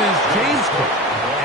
is James Cook.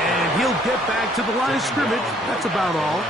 And he'll get back to the line of scrimmage. That's about all.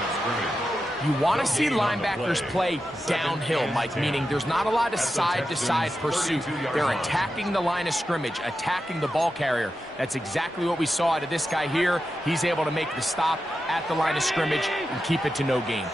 You want to see linebackers play downhill, Mike, meaning there's not a lot of side-to-side pursuit. They're attacking the line of scrimmage, attacking the ball carrier. That's exactly what we saw out of this guy here. He's able to make the stop at the line of scrimmage and keep it to no gain.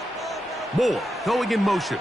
Moore going in motion.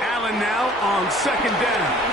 Allen now on second down.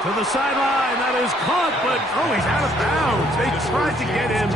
To the sideline, that is caught, but he's out of bounds. They tried to get him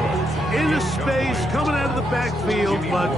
into space, coming out of the backfield, but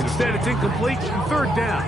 instead it's incomplete, third down.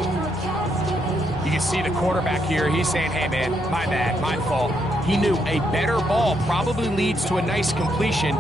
You can see the quarterback here. He's saying, hey, man, my bad, my fault. He knew a better ball probably leads to a nice completion.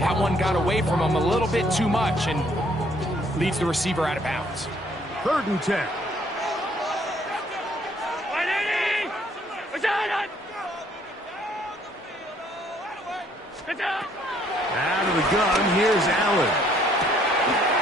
That one got away from him a little bit too much and leads the receiver out of bounds. 3rd and 10. Out of the gun, here's Allen.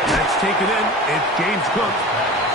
That's taken in. It's James Cook.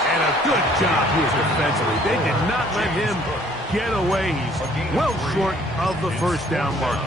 And a good job here defensively. They did not let him get away. He's well short of the first down mark.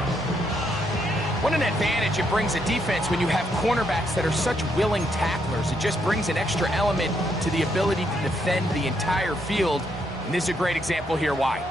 What an advantage it brings a defense when you have cornerbacks that are such willing tacklers. It just brings an extra element to the ability to defend the entire field. And this is a great example here why.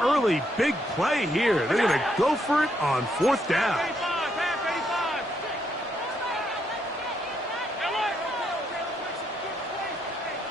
Early big play here. They're going to go for it on 4th down.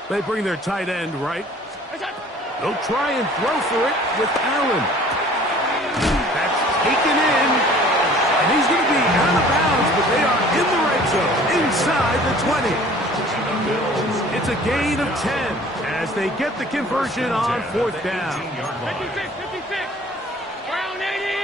They bring their tight end right. They'll try and throw for it with Allen. That's taken in. And he's going to be out of bounds, but they are in the red zone, inside the 20. It's a gain of 10 as they get the conversion on 4th down. 56.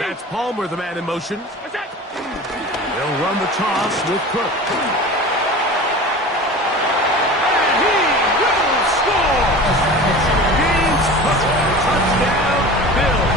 That's Palmer, the man in motion. They'll run the toss with Cook. And he will score! James Cook, touchdown, Bills.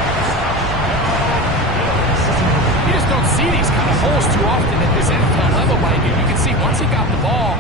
You just don't see these kind of holes too often at this NFL level, Mike. You can see once he got the ball,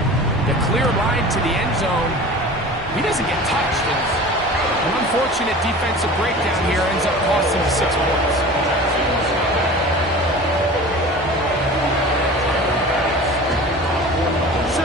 the clear line to the end zone, he doesn't get touched. And an unfortunate defensive breakdown here ends up costing him 6 points.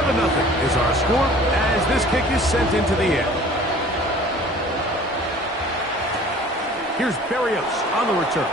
Nothing is our score as this kick is sent into the air. Here's Berrios on the return.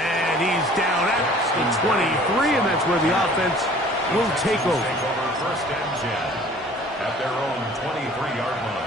And he's down at the 23, and that's where the offense will take over. 1st and 10 at their own 23-yard line.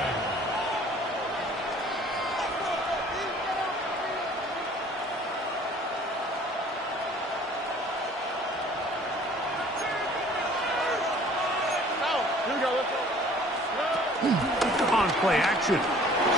On play action.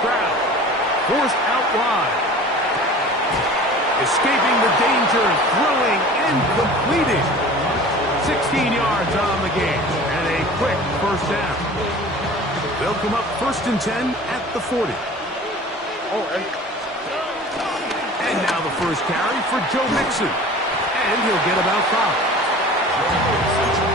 Stroud forced out wide. Escaping the danger, throwing and completing. 16 yards on the game and a quick 1st down. They'll come up 1st and 10 at the 40. And now the first carry for Joe Mixon. And he'll get about 5.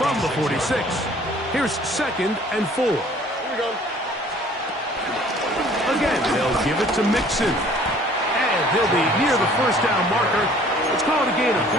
From the 46, here's 2nd and 4. Here we go. Again, they'll give it to Mixon. And he'll be near the 1st down marker. Let's call it a gain of 3,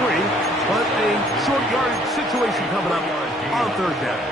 but a short yardage situation coming up on 3rd down.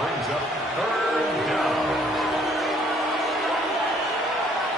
Brings up 3rd down.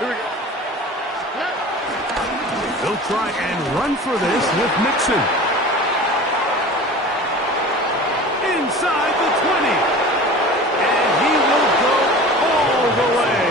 Here we go. They'll try and run for this with Mixon. Inside the 20. And he will go all the way.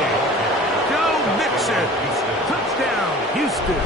Joe Mixon. Touchdown, Houston.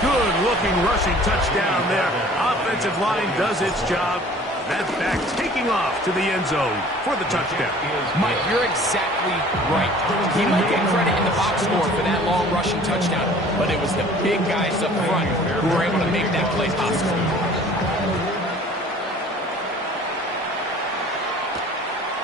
Good-looking rushing touchdown there. Offensive line does its job. That back taking off to the end zone for the touchdown. Mike, you're exactly right. He might get credit in the box score for that long rushing touchdown, but it was the big guys up front who were able to make that play possible.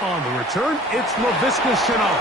On the return, it's Laviska Shenault.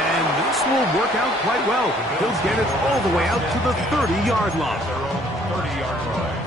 And this will work out quite well. He'll get it all the way out to the 30-yard line. Their own 30-yard line.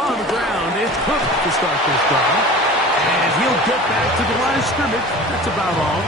On the ground, it's Cook to start this drive. And he'll get back to the line of scrimmage. That's about all.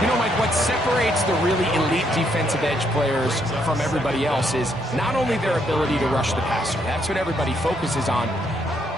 You know, Mike, what separates the really elite defensive edge players from everybody else is not only their ability to rush the passer. That's what everybody focuses on.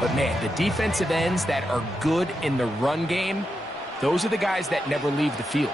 But, man, the defensive ends that are good in the run game, those are the guys that never leave the field.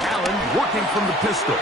Allen working from the pistol.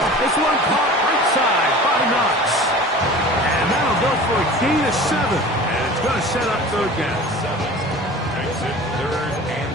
This one caught right side by Knox. And that'll go for a gain of 7. And it's going to set up third down. Makes it 3rd and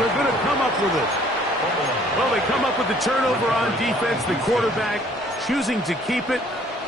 Are going to come up with it. Well, they come up with the turnover on defense, the quarterback choosing to keep it,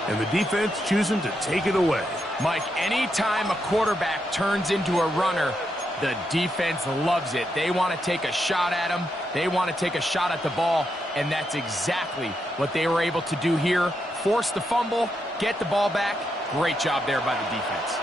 and the defense choosing to take it away. Mike, anytime a quarterback turns into a runner, the defense loves it. They want to take a shot at him. They want to take a shot at the ball, and that's exactly what they were able to do here. Force the fumble, get the ball back. Great job there by the defense.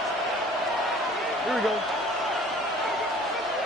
Here we go.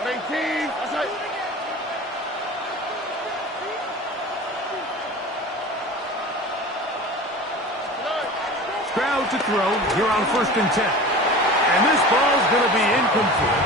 19. That's right. Stroud to throw here on 1st and 10. And this ball's going to be incomplete.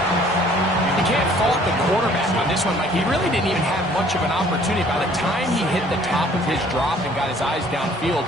You can't fault the quarterback on this one, Mike. He really didn't even have much of an opportunity. By the time he hit the top of his drop and got his eyes downfield,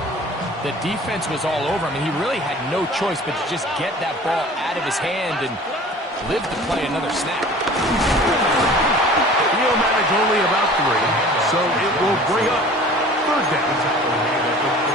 the defense was all over him, and he really had no choice but to just get that ball out of his hand and live to play another snap. He'll manage only about 3, so it will bring up 3rd down.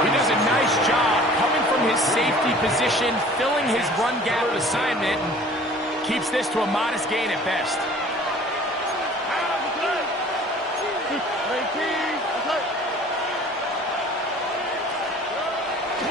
He does a nice job coming from his safety position, filling his run gap assignment, and keeps this to a modest gain at best.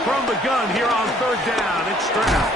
From the gun here on 3rd down, it's Stroud.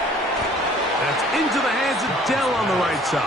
That's into the hands of Dell on the right side.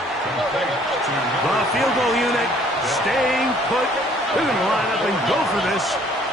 The field goal unit staying put. They're going to line up and go for this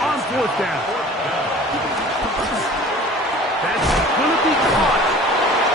on 4th down. That's going to be caught.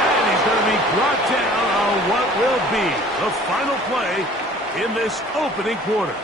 And he's going to be brought down on what will be the final play in this opening quarter.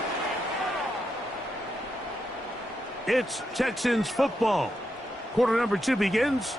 It's Texans football. Quarter number 2 begins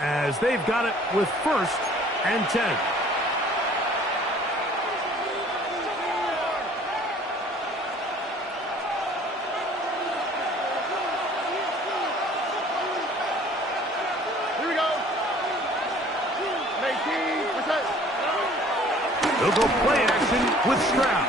as they've got it with 1st and 10. Here we go. 19. They'll go play action with Stroud.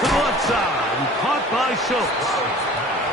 To the left side, and caught by Schultz.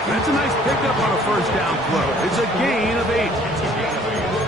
That's a nice pickup on a 1st down throw. It's a gain of 8.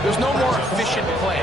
There's no more efficient play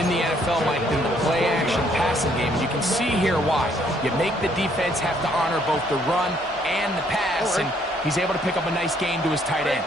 in the NFL, Mike, than the play-action passing game. You can see here why. You make the defense have to honor both the run and the pass, and he's able to pick up a nice gain to his tight end.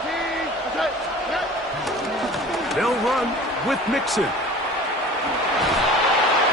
They'll run with Mixon.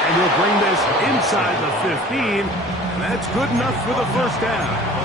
And he'll bring this inside the 15, and that's good enough for the 1st down.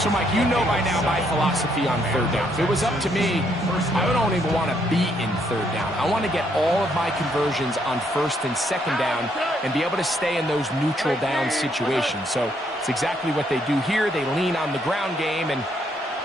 So, Mike, you know by now my philosophy on 3rd down. If it was up to me, I don't even want to be in 3rd down. I want to get all of my conversions on 1st and 2nd down and be able to stay in those neutral down situations. So it's exactly what they do here. They lean on the ground game and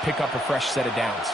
pick up a fresh set of downs.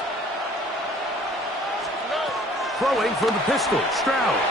Throwing from the pistol, Stroud.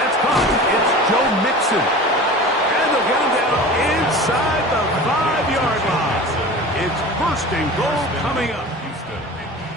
That's caught. It's Joe Mixon. And they'll get him down inside the 5-yard line. It's 1st and goal coming up.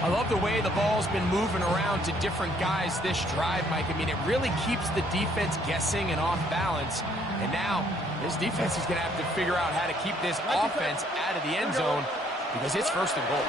I love the way the ball's been moving around to different guys this drive, Mike. I mean, it really keeps the defense guessing and off balance. And now This defense is going to have to figure out how to keep this offense out of the end zone because it's 1st and goal.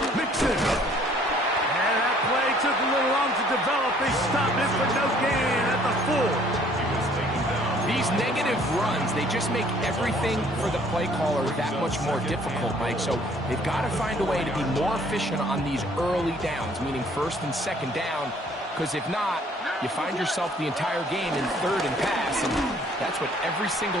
Mixon. And that play took a little long to develop. They stopped it for no gain at the 4. These negative runs, they just make everything for the play caller that much more difficult, Mike. So they've got to find a way to be more efficient on these early downs, meaning 1st and 2nd down, because if not, you find yourself the entire game in 3rd and pass, and that's what every single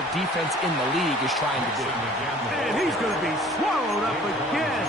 defense in the league is trying to do. And he's going to be swallowed up again.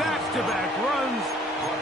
Back-to-back runs,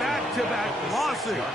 back-to-back losses.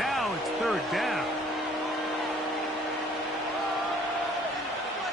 Now it's 3rd down.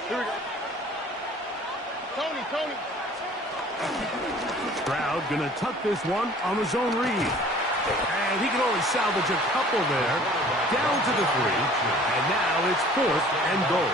Here we go. Tony. Stroud going to tuck this one on the zone read. And he can only salvage a couple there. Down to the 3. And now it's 4th and goal.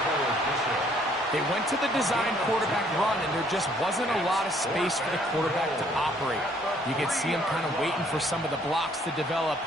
They went to the design quarterback run, and there just wasn't a lot of space for the quarterback to operate. You could see him kind of waiting for some of the blocks to develop.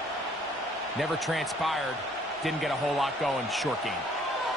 Never transpired. Didn't get a whole lot going. Short game.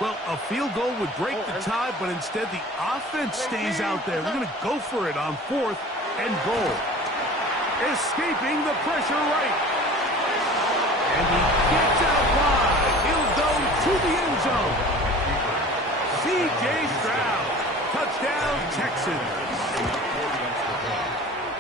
Well, a field goal would break the tie, but instead the offense stays out there. We're going to go for it on 4th and goal. Escaping the pressure right. And he gets out wide. He'll go to the end zone. C.J. Stroud. Touchdown, Texans.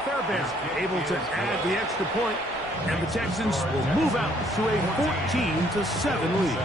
Fairbairn able to add the extra point, and the Texans will move out to a 14-7 lead.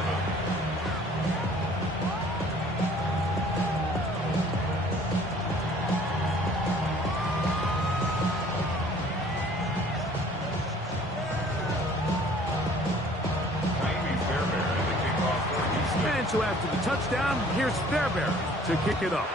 So after the touchdown, here's Fairbairn to kick it off.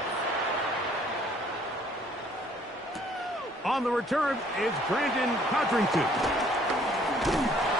On the return, it's Brandon Codrington.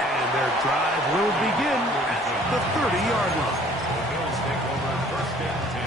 And their drive will begin at the 30-yard line. The Bills take over 1st and 10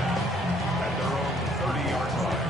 at their own 30-yard line.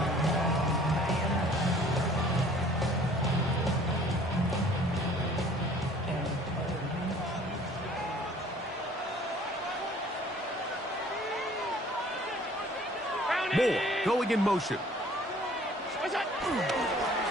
Moore going in motion.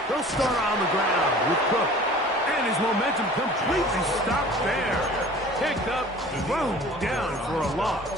They'll start on the ground with Cook. And his momentum completely stops there. Picked up, thrown down for a loss.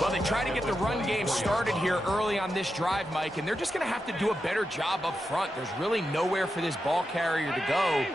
Well, they try to get the run game started here early on this drive, Mike, and they're just going to have to do a better job up front. There's really nowhere for this ball carrier to go.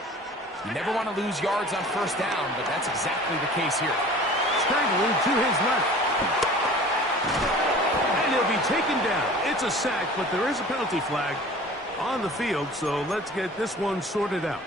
You never want to lose yards on 1st down, but that's exactly the case here. Scrambling to his left. And he'll be taken down. It's a sack, but there is a penalty flag on the field, so let's get this one sorted out.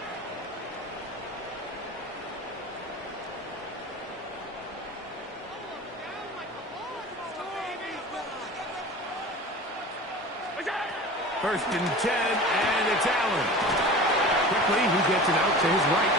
First and 10, and it's Allen. Quickly, he gets it out to his right.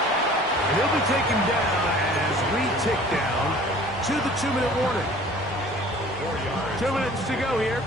And he'll be taken down as we tick down to the 2-minute warning. 2 minutes to go here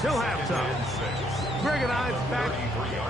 till halftime. Greg and I back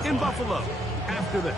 in Buffalo after this.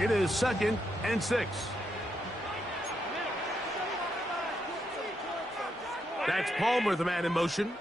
It is 2nd and 6. That's Palmer, the man in motion.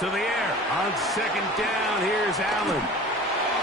To the air on 2nd down. Here's Allen.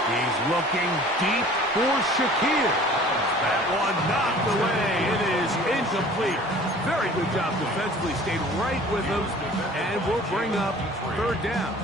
He's looking deep for Shakir. That one knocked away. It is incomplete. Very good job defensively. Stayed right with him, and we'll bring up 3rd down.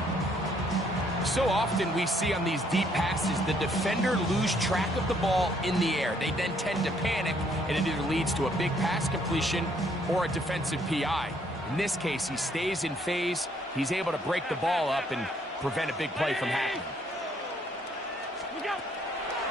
So often we see on these deep passes the defender lose track of the ball in the air. They then tend to panic, and it either leads to a big pass completion or a defensive PI. In this case, he stays in phase. He's able to break the ball up and prevent a big play from happening.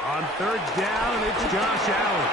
On 3rd down, it's Josh Allen.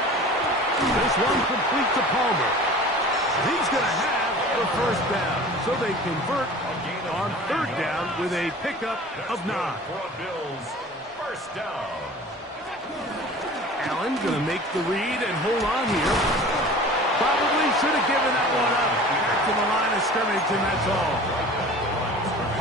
This one complete to Palmer. He's going to have the 1st down. So they convert on 3rd down with a pickup of 9. Bills, 1st down. Allen going to make the read and hold on here. Probably should have given that one up. Back to the line of scrimmage, and that's all.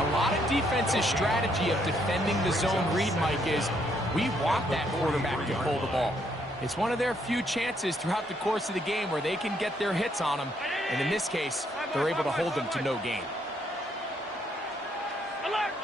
A lot of defense's strategy of defending the zone read, Mike, is we want that quarterback to pull the ball. It's one of their few chances throughout the course of the game where they can get their hits on him. And in this case, they're able to hold them to no gain.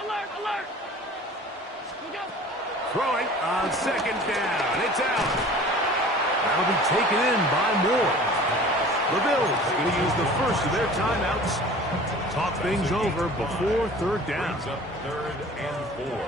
Alert! Throwing on second down. It's out. That'll be taken in by Moore. The Bills going to use the first of their timeouts. Talk things over before third down. Brings up 3rd and 4.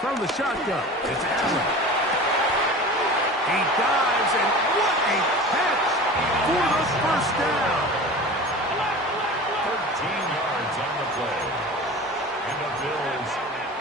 From the shotgun, it's Allen. He dives, and what a catch for the first down. 13 yards on the play. And the Bills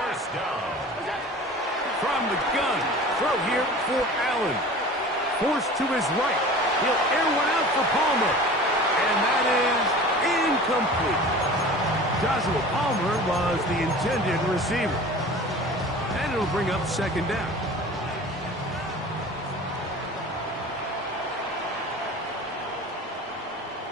first down. From the gun, throw here for Allen. Forced to his right. He'll air one out for Palmer. And that is incomplete. Joshua Palmer was the intended receiver. And it'll bring up second down.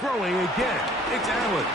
Throwing again. It's Allen.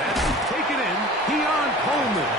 That's taken in. Keon Coleman.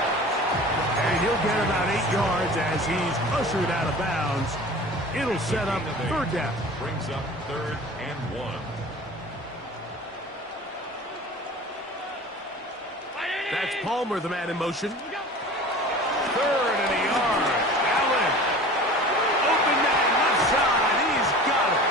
And he'll get about 8 yards as he's ushered out of bounds. It'll set up third down. Brings up 3rd and 1. That's Palmer, the man in motion. 3rd and a yard. Allen. Open man left side. He's got it.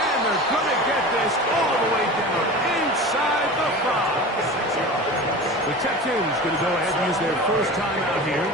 And they're going to get this all the way down inside the 5. The Texans going to go ahead and use their first timeout here.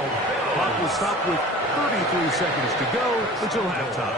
Clock will stop with 33 seconds to go until halftime.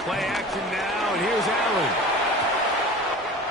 Play action now, and here's Allen.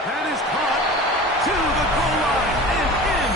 That is caught to the goal line and in.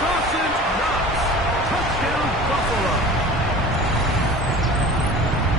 Dawson Knox. Touchdown, Buffalo.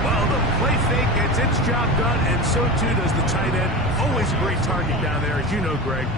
Well, the play fake gets its job done, and so too does the tight end. Always a great target down there, as you know, Greg,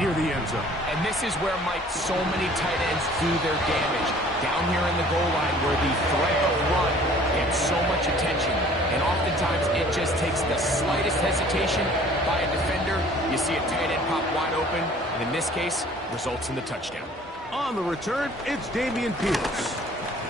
near the end zone. And this is where, Mike, so many tight ends do their damage. Down here in the goal line where the threat of run gets so much attention. And oftentimes it just takes the slightest hesitation by a defender. You see a tight end pop wide open. And in this case, results in the touchdown. On the return, it's Dameon Pierce.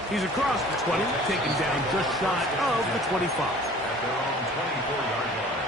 He's across the 20, taken down just shy of the 25. At their own 24-yard line.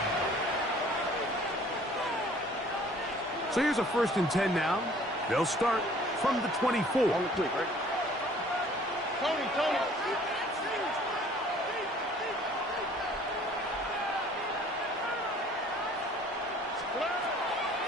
So here's a 1st and 10 now. They'll start from the 24. On the quick, right? Tony.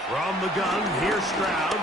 From the gun, here's Stroud.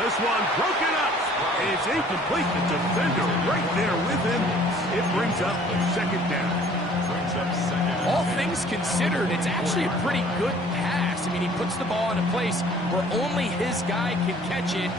This one broken up. It's incomplete. The defender right there with him. It brings up second down. All things considered, it's actually a pretty good pass. I mean, he puts the ball in a place where only his guy can catch it.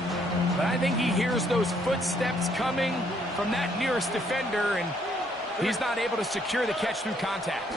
But I think he hears those footsteps coming from that nearest defender, and he's not able to secure the catch through contact.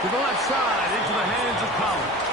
To the left side, into the hands of Collins.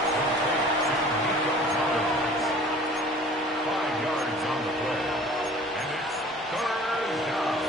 5 yards on the play. And it's 3rd down.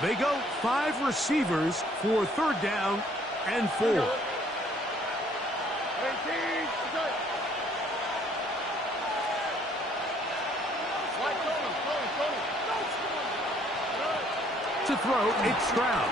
They go 5 receivers for 3rd down and 4. To throw, it's Stroud.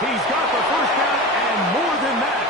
He's got the first down and more than that.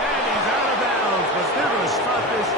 And he's out of bounds, but they're going to stop this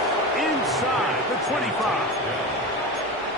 inside the 25.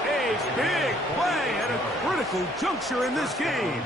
A big play at a critical juncture in this game.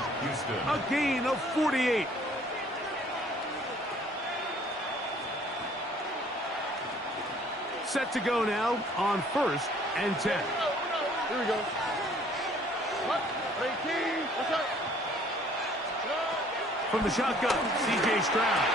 A gain of 48. Set to go now on 1st and 10. Here we go. From the shotgun, C.J. Stroud.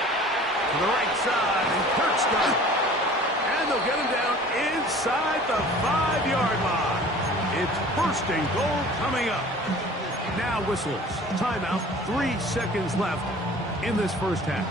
To the right side, and Kurt's got it. And they'll get him down inside the 5-yard line. It's 1st and goal coming up. Now whistles. Timeout. 3 seconds left in this first half.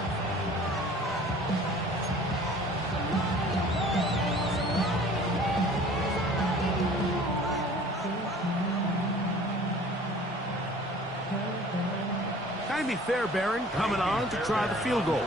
Andy Fairbairn coming on to try the field goal.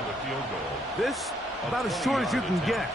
This, about as short as you can get.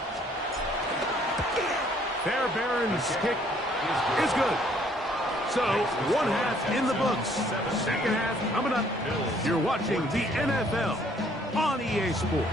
Fairbairn's kick is good. So, one half in the books. Second half coming up. You're watching the NFL on EA Sports.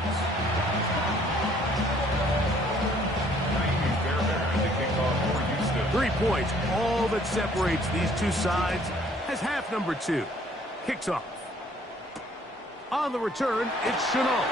3 points, all that separates these two sides, as half number 2 kicks off. On the return, it's Chenault.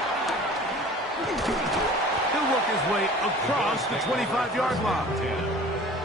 He'll work his way across the 25-yard line.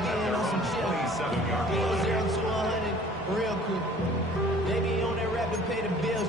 27-yard line. 0 to 100 real quick. They be on that rap to pay the bills.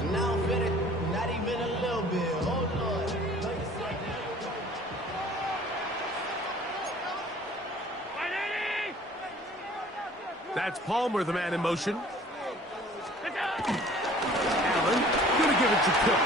And I don't fit it, not even a little bit. Oh, Lord. That's Palmer, the man in motion. Allen gonna give it to Cook.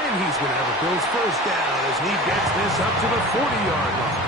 And he's gonna have a Bills first down as he gets this up to the 40-yard line.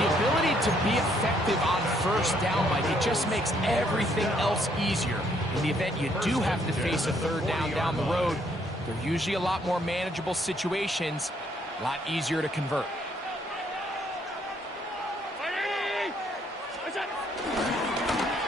The ability to be effective on first down, Mike, it just makes everything else easier. In the event you do have to face a third down the road, they're usually a lot more manageable situations, a lot easier to convert.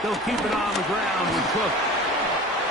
They'll keep it on the ground with Cook.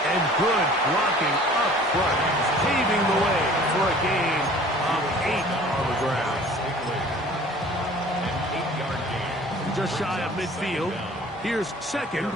And good blocking up front, paving the way for a gain of 8 on the ground. An 8-yard gain. Just shy of midfield. Here's second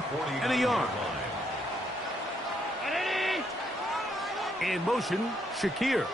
and a yard. In motion, Shakir.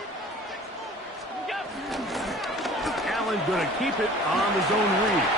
Allen gonna keep it on the zone read.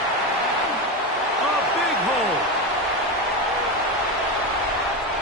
A big hole.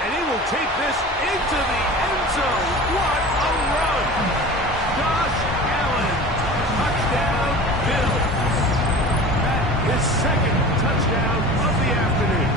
And he will take this into the end zone. What a run! Josh Allen, touchdown Bills. That is second touchdown of the afternoon.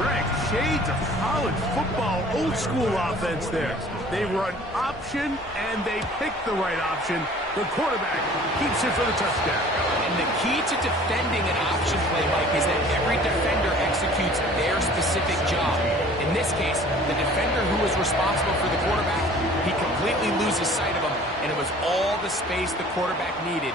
Greg, shades of college football, old school offense there. They run option and they pick the right option. The quarterback keeps it for the touchdown. And the key to defending an option play, Mike, is that every defender executes their specific job. In this case, the defender who was responsible for the quarterback, he completely loses sight of him, and it was all the space the quarterback needed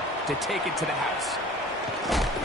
to take it to the house.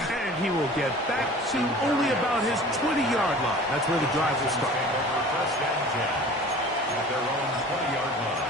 And he will get back to only about his 20-yard line. That's where the drive will start. First down 10 at their own 20-yard line.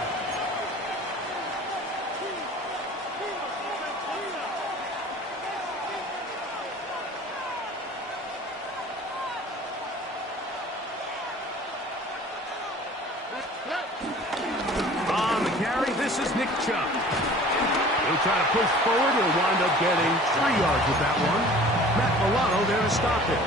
On the carry, this is Nick Chubb. He'll try to push forward. He'll wind up getting 3 yards with that one. Matt Milano there to stop it.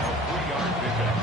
A 3-yard pickup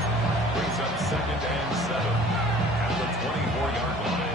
brings up second and 7 at the 24-yard line.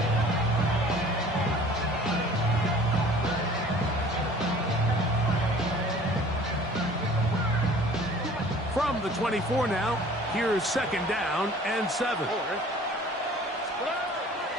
From the 24 now, here's second down and 7.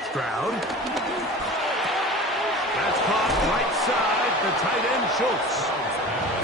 Stroud. That's caught right side, the tight end Schultz.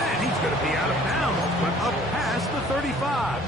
And he's going to be out of bounds, but up past the 35.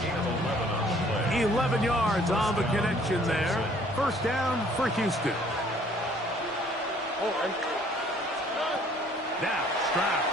11 yards on the connection there. First down for Houston. Now, Stroud.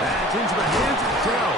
That's into the hands of Dell.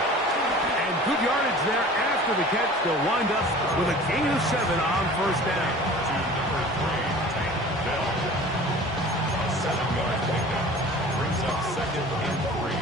And good yardage there after the catch. They'll wind up with a gain of 7 on first down. To number 3, Tank Dell. A 7-yard pickup brings up second and 3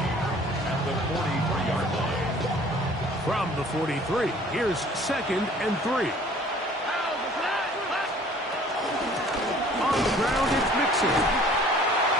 at the 43-yard line. From the 43, here's second and 3. On the ground, it's Mixon.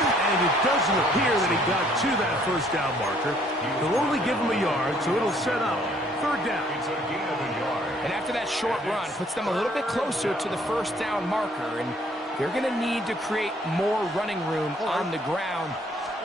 And it doesn't appear that he got to that first down marker. They'll only give him a yard, so it'll set up third down. It's a gain of a yard. And after that short run, puts them a little bit closer to the first down marker, and they're going to need to create more running room on the ground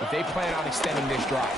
if they plan on extending this drive.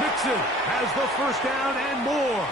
Mixon has the first down and more.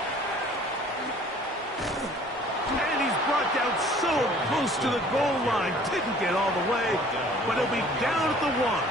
And he's brought down so close to the goal line. Didn't get all the way, but he'll be down at the 1.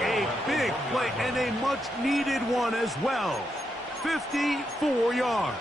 A big play and a much-needed one as well. 54 yards.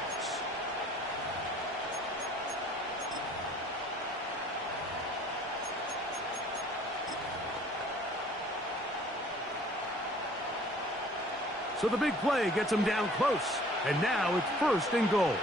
So the big play gets him down close. And now it's 1st and goal.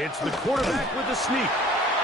It's the quarterback with the sneak.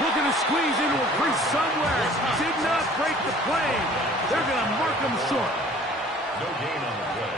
Looking to squeeze into a crease somewhere. Did not break the plane. They're going to mark him short. No gain on the play.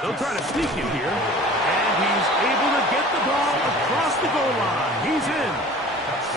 They'll try to sneak it here. And he's able to get the ball across the goal line. He's in.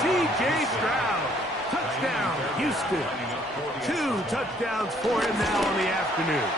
C.J. Stroud. Touchdown, Houston. 2 touchdowns for him now in the afternoon.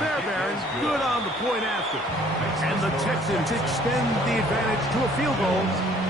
Fairbairn's good on the point after. And the Texans extend the advantage to a field goal.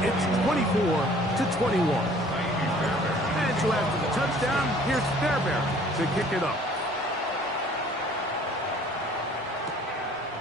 It's 24-21. And so after the touchdown, here's Fairbairn to kick it up.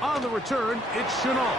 On the return, it's Chenault.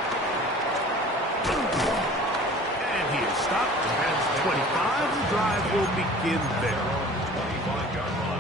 And he is stopped. That's 25. The drive will begin there. 25-yard line.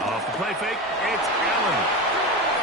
Off the play fake, it's Allen.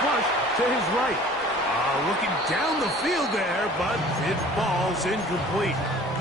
Flush to his right. Looking down the field there, but it falls incomplete.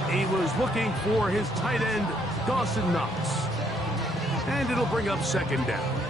He was looking for his tight end, Dawson Knox. And it'll bring up 2nd down.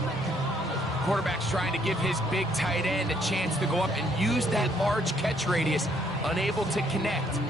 Quarterback's trying to give his big tight end a chance to go up and use that large catch radius. Unable to connect.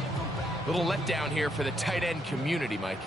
Little letdown here for the tight end community, Mike.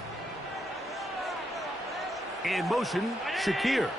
In motion, Shakir.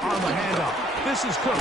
On the handoff, this is Cook.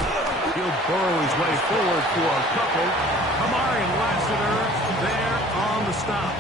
He'll burrow his way forward for a couple. Kamari and Lassiter there on the stop.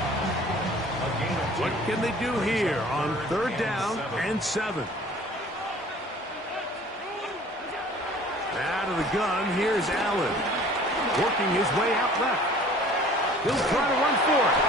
What can they do here on 3rd down and 7? Out of the gun, here's Allen. Working his way out left. He'll try to run for it.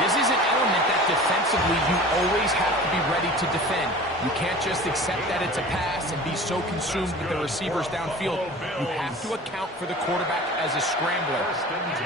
This is an element that defensively you always have to be ready to defend. You can't just accept that it's a pass and be so consumed with the receivers downfield. You have to account for the quarterback as a scrambler.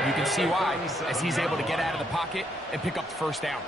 You can see why, as he's able to get out of the pocket and pick up the 1st down.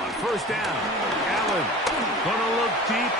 On 1st down, Allen gonna look deep,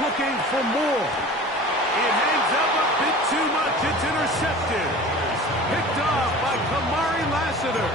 looking for more. It hangs up a bit too much. It's intercepted. Picked off by Kamari Lassiter.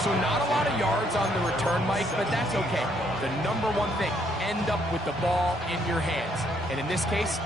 So not a lot of yards on the return, Mike, but that's okay. The #1 thing, end up with the ball in your hands. And in this case,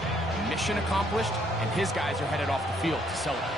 mission accomplished, and his guys are headed off the field to celebrate.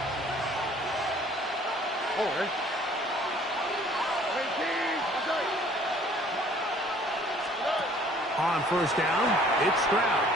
On 1st down, it's Stroud.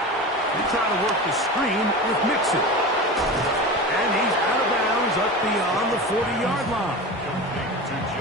They try to work the screen with Mixon. And he's out of bounds up beyond the 40-yard line.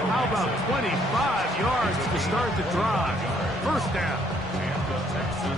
How about 25 yards to start the drive? 1st down.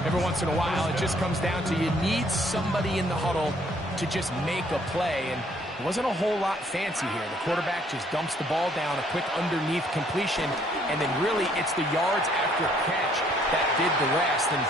Every once in a while, it just comes down to you need somebody in the huddle to just make a play. And it wasn't a whole lot fancy here. The quarterback just dumps the ball down, a quick underneath completion, and then really it's the yards after catch that did the rest. And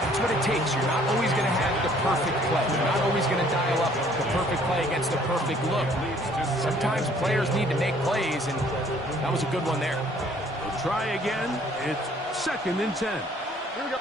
that's what it takes. You're not always going to have the perfect play. You're not always going to dial up the perfect play against the perfect look. Sometimes players need to make plays, and that was a good one there. We'll try again. It's 2nd and 10. Here we go.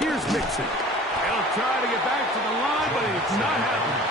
Here's Mixon. He'll try to get back to the line, but it's not happening.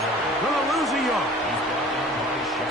Gonna lose a yard.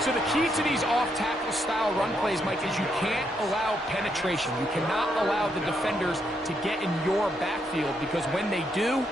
So the key to these off-tackle style run plays, Mike, is you can't allow penetration. You cannot allow the defenders to get in your backfield, because when they do,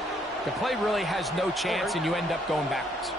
the play really has no chance and you end up going backwards.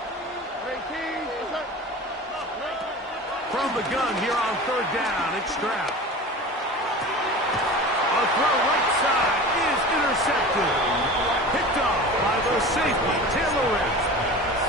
From the gun here on 3rd down, it's Stroud. A throw right side is intercepted. Picked off by the safety, Taylor Redd.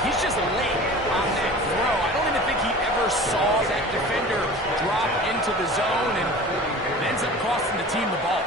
He's just late on that throw. I don't even think he ever saw that defender drop into the zone, and it ends up costing the team the ball.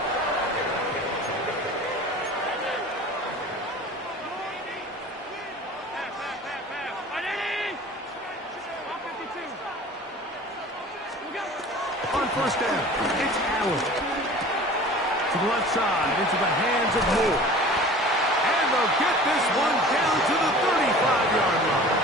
first down. It's Allen. To the left side, into the hands of Moore. And they'll get this one down to the 35-yard line.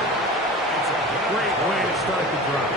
Great way to start the drive.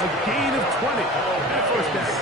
A gain of 20 at first down.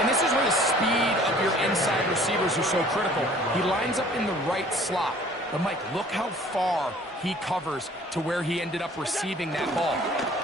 And this is where the speed of your inside receivers are so critical. He lines up in the right slot. But, Mike, look how far he covers to where he ended up receiving that ball.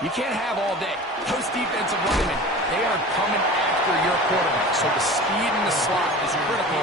You can't have all day. Those defensive linemen, they are coming after your quarterback. So the speed in the slot is critical.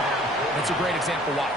That's a great example why.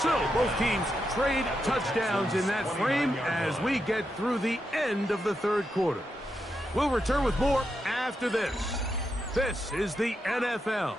So both teams trade touchdowns in that frame as we get through the end of the third quarter. We'll return with more after this. This is the NFL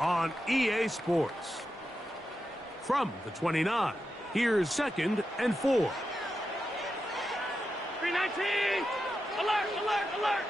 on EA Sports. From the 29, here's 2nd and 4. 319! Alert, alert, alert!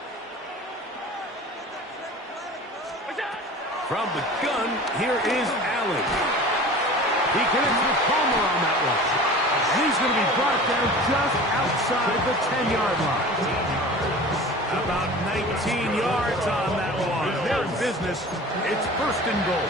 From the gun, here is Allen. He connects with Palmer on that one. And he's going to be brought down just outside the 10-yard line. About 19 yards on that one. They're in business. It's 1st and goal.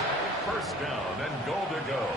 First down and goal to go.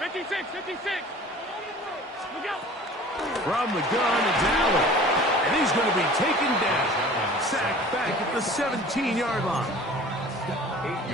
56, 56! Look out! From the gun, it's Allen. And he's going to be taken down. Sacked back at the 17-yard line.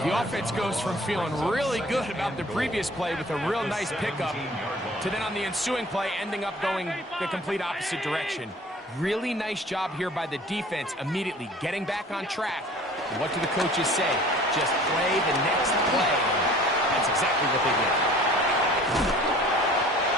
The offense goes from feeling really good about the previous play with a real nice pickup to then on the ensuing play ending up going the complete opposite direction. Really nice job here by the defense immediately getting back on track. And what do the coaches say? Just play the next play. That's exactly what they did.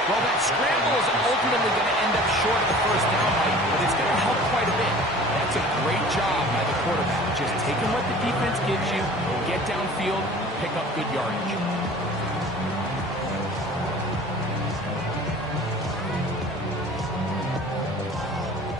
Well, that scramble is ultimately going to end up short of the first down, Mike, but it's going to help quite a bit. That's a great job by the quarterback. Just taking what the defense gives you, get downfield, pick up good yardage.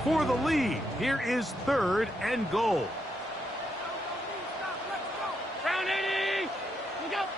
For the lead, here is 3rd and goal. Round 80! Look out!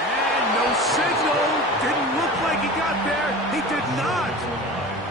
And no signal. Didn't look like he got there. He did not.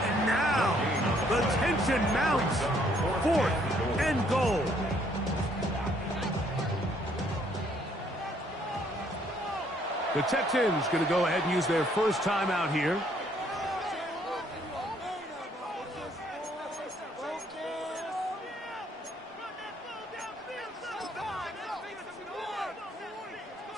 And now the tension mounts. 4th and goal. The Texans going to go ahead and use their first timeout here.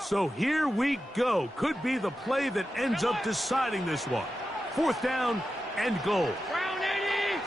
So here we go. Could be the play that ends up deciding this one. 4th down and goal. Round 80!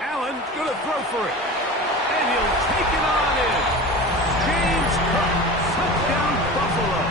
Allen going to throw for it. And he'll take it on in. James Cook, touchdown Buffalo.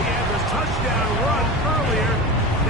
He had the touchdown run earlier.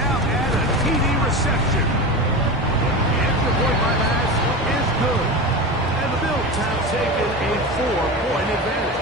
Now add a TD reception. The extra point by Bass is good. And the Bills have taken a 4-point advantage.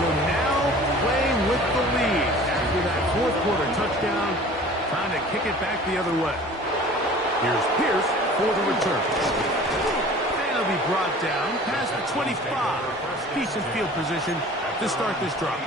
So now playing with the lead after that 4th quarter touchdown, trying to kick it back the other way. Here's Pierce for the return. And he'll be brought down past the 25. Decent field position to start this drive.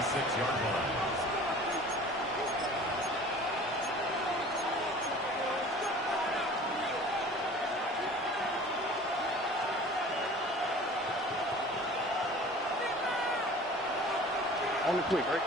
On the quick, right?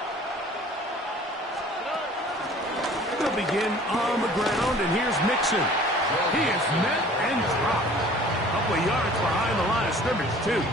They'll begin on the ground, and here's Mixon. He is met and dropped. A couple of yards behind the line of scrimmage, too.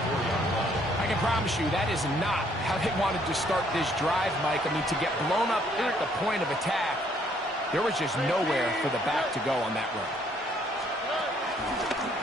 I can promise you that is not how they wanted to start this drive, Mike. I mean, to get blown up at the point of attack, there was just nowhere for the back to go on that run.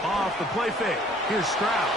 Off the play fake. Here's Stroud.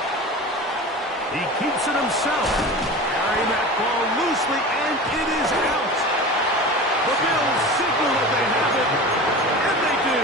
He keeps it himself. Carrying that ball loosely, and it is out. The Bills signal that they have it, and they do.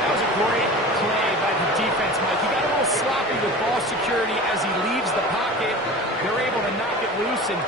That was a great play by the defense, Mike. He got a little sloppy with ball security as he leaves the pocket. They're able to knock it loose and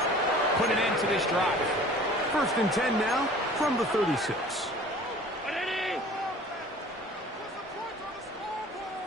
put an end to this drive. 1st and 10 now from the 36.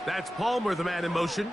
That's Palmer, the man in motion.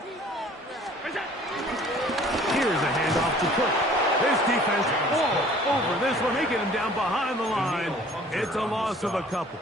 Here's a handoff to Cook. This defense all over this one. They get him down behind the line. It's a loss of a couple.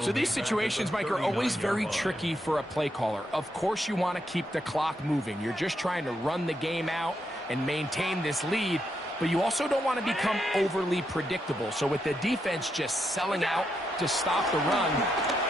So these situations, Mike, are always very tricky for a play caller. Of course you want to keep the clock moving. You're just trying to run the game out and maintain this lead, but you also don't want to become overly predictable. So with the defense just selling out to stop the run,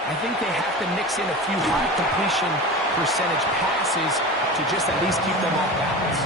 I think they have to mix in a few high completion percentage passes to just at least keep them off balance.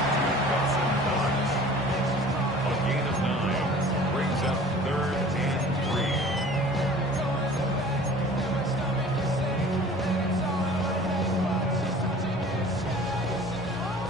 A gain of 9 brings up 3rd and 3.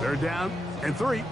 They're down and 3.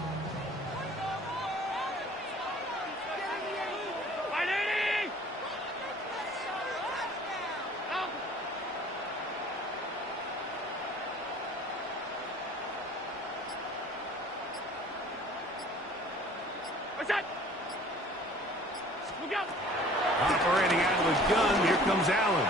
Operating out of the gun, here comes Allen.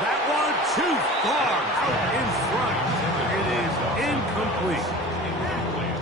That one too far out in front. It is incomplete.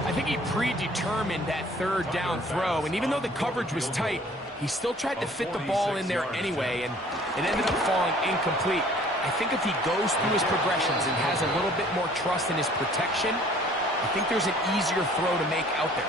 I think he predetermined that 3rd down throw, and even though the coverage was tight, he still tried to fit the ball in there anyway, and it ended up falling incomplete. I think if he goes through his progressions and has a little bit more trust in his protection, I think there's an easier throw to make out there.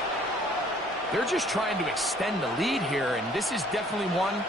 They're just trying to extend the lead here, and this is definitely one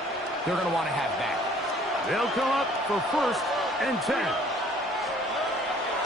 they're going to want to have back. They'll come up for 1st and 10.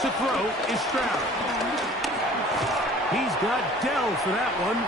To throw is Stroud. He's got Dell for that one.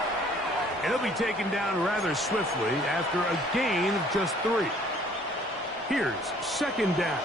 And he'll be taken down rather swiftly after a gain of just 3. Here's 2nd down.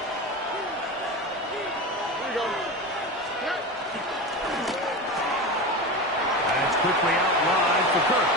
That's quickly outlined for Kirk.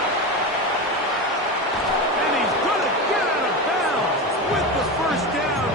And he's going to get out of bounds with the 1st down.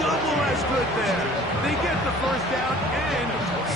Double as good there. They get the 1st down and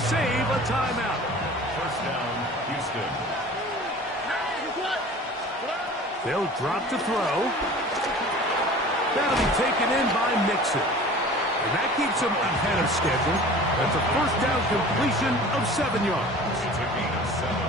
save a timeout. 1st down, Houston. They'll drop to throw. That'll be taken in by Mixon. And that keeps him ahead of schedule. That's a 1st down completion of 7 yards.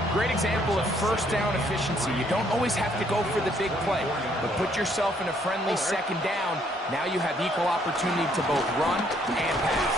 Great example of 1st down efficiency. You don't always have to go for the big play, but put yourself in a friendly 2nd down. Now you have equal opportunity to both run and pass.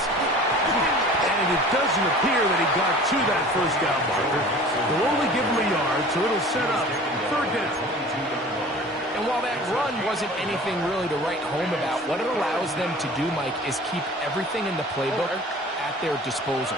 And it doesn't appear that he got to that 1st down marker. They'll only give him a yard, so it'll set up 3rd down. And while that run wasn't anything really to write home about, what it allows them to do, Mike, is keep everything in the playbook at their disposal.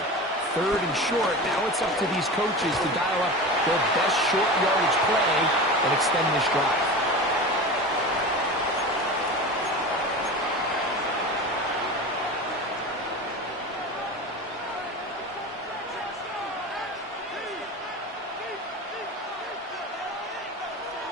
3rd and short, now it's up to these coaches to dial up their best short yardage play and extend this drive.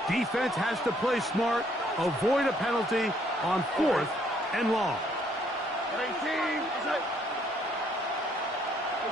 Defense has to play smart, avoid a penalty on 4th and long. 18.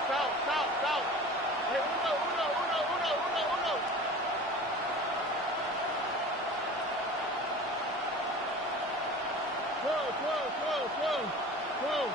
Foul. Hey, uno.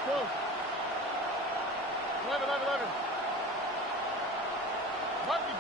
Whoa. 11. Buggy.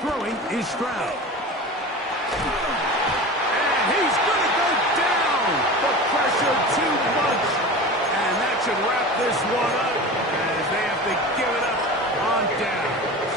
Throwing is Stroud. And he's going to go down. The pressure too much. And that should wrap this one up as they have to give it up on downs.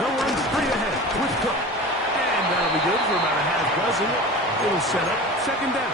They'll run straight ahead with Cook. And that'll be good for about a half dozen. It'll set up 2nd down.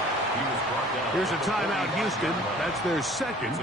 Here's a timeout, Houston. That's their 2nd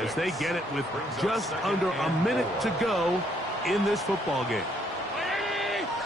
as they get it with just under a minute to go in this football game.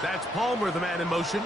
That's Palmer, the man in motion.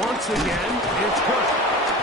Once again, it's Cook.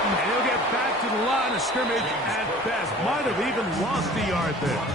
And he'll get back to the line of scrimmage at best. Might have even lost a yard there.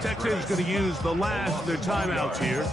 Texans going to use the last of their timeouts here.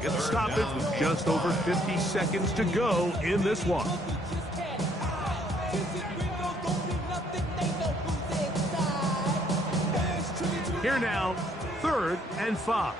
Get the stoppage with just over 50 seconds to go in this one. Here now, 3rd and 5.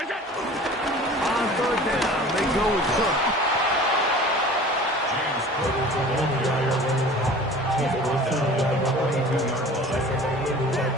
On third down, they go with Cook. James Cook, the ball carrier. He's brought down at the 42-yard line.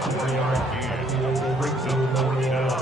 4-yard gain. Brings up fourth down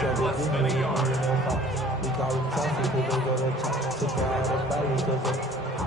and less than a yard.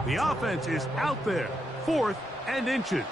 The offense is out there. 4th and inches.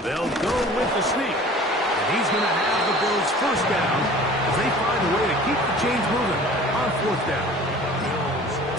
They'll go with the sneak. And he's going to have the Bills first down as they find a way to keep the chains moving on 4th down.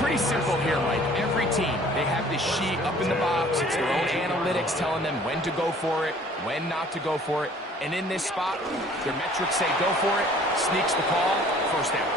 Pretty simple here, Mike. Every team, they have this sheet up in the box. It's their own analytics telling them when to go for it, when not to go for it. And in this spot, their metrics say go for it, sneaks the call, first down.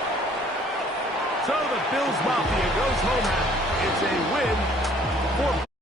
So the Bills Mafia goes home happy. It's a win for